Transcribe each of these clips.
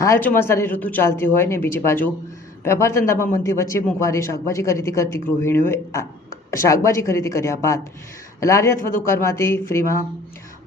હાલ ચોમાસાની ઋતુ ચાલતી હોય ને બીજી બાજુ વેપાર ધંધામાં મંદી વચ્ચે મોંઘવારી શાકભાજી ખરીદી કરતી ગૃહિણીઓએ શાકભાજી ખરીદી કર્યા બાદ લારી અથવા દુકાનમાંથી ફ્રીમાં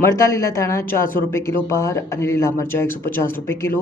મળતા લીલા ધાણા 400 રૂપિયા કિલો બહાર અને લીલા મરચાં 150 રૂપિયા કિલો,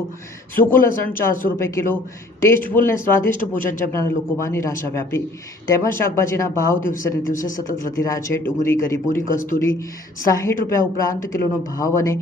સૂકું લસણ 400 રૂપિયા કિલો, ટેસ્ટફુલ ને સ્વાદિષ્ટ ભોજન જમનારા લોકોમાં નિરાશા વ્યાપી. તેમજ શાકભાજીના ભાવ દિવસે ને દિવસે સતત વધી રહ્યા છે. ડુંગળી, ગરીબોની કસ્તુરી 60 રૂપિયા ઉપરાંત કિલોનો ભાવ અને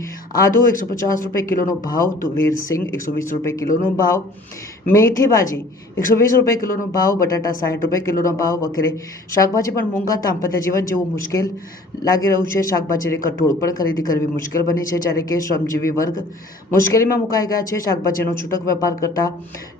આદુ 150 રૂપિયા કિલોનો ભાવ, તુવેર સિંગ 120 રૂપિયા કિલોનો ભાવ, મેથી ભાજી 120 રૂપિયા કિલોનો ભાવ, બટાટા 60 રૂપિયા કિલોનો ભાવ વગેરે શાકભાજી પણ મોંઘા. દાંપત્ય જીવન જેવું મુશ્કેલ લાગી રહ્યું છે. શાકભાજીની કઠોળ પણ ખરીદી કરવી મુશ્કેલ બની છે, જ્યારે કે શ્રમજીવી વર્ગ મુશ્કેલીમાં મુકાઈ ગયા છે. શાકભાજીનો છૂટક વેપાર કરતા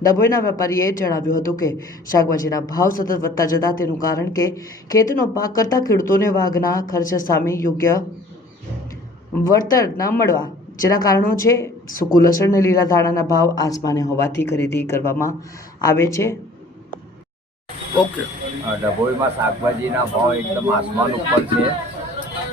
ડભોઈના વેપારીએ જણાવ્યું હતું કે શાકભાજીના ભાવ સતત વધતા જતા તેનું કારણ કે ખેતીનો પાક કરતા ખેડૂતોને વાઘના ખર્ચ સામે યોગ્ય વળતર ન મળવા જેના કારણો છે. સૂકું લસણ અને લીલા ધાણાના ભાવ આસમાને હોવાથી ખરીદી કરવામાં આવે છે. ઓકે, ડભોઈમાં શાકભાજીના ભાવ એકદમ આસમાન ઉપર છે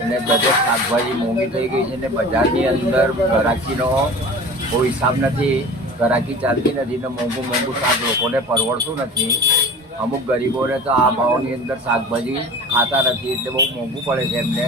અને દરેક શાકભાજી મોંઘી થઈ ગઈ છે ને બજારની અંદર ઘરાકીનો કોઈ હિસાબ નથી. ઘરાકી ચાલતી નથી ને મોંઘું શાક લોકોને પરવડતું નથી. અમુક ગરીબોને તો આ ભાવની અંદર શાકભાજી ખાતા નથી એટલે બહુ મોંઘું પડે છે એમને.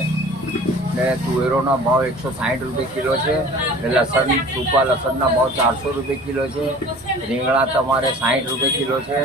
ને તુવેરોનો ભાવ 160 રૂપિયા કિલો છે, લસણ સૂકા લસણના ભાવ 400 રૂપિયા કિલો છે, રીંગણા તમારે 60 રૂપિયા કિલો છે,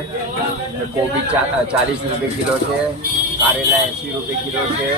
કોબી 40 રૂપિયા કિલો છે, કારેલા 80 રૂપિયા કિલો છે,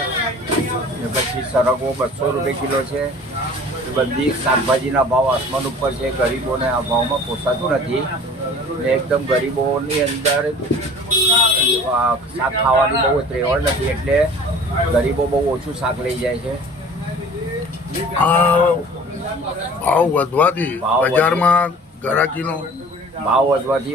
ને પછી સરગવો 200 રૂપિયા કિલો છે. બધી શાકભાજીના ભાવ આસમાન ઉપર છે. ગરીબોને આ ભાવમાં પોસાતું નથી ને એકદમ ગરીબોની અંદર શાક ખાવાની બહુ ત્રેવડ નથી એટલે ગરીબો બહુ ઓછું શાક લઈ જાય છે. ભાવ વધવાથી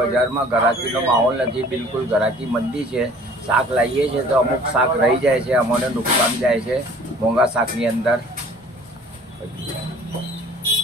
બજારમાં ગરાકીનો માહોલ નથી. બિલકુલ ગરાકી મંદી છે. શાક લાવીએ છીએ તો અમુક શાક રહી જાય છે, અમને નુકસાન જાય છે મોંઘા શાકની અંદર.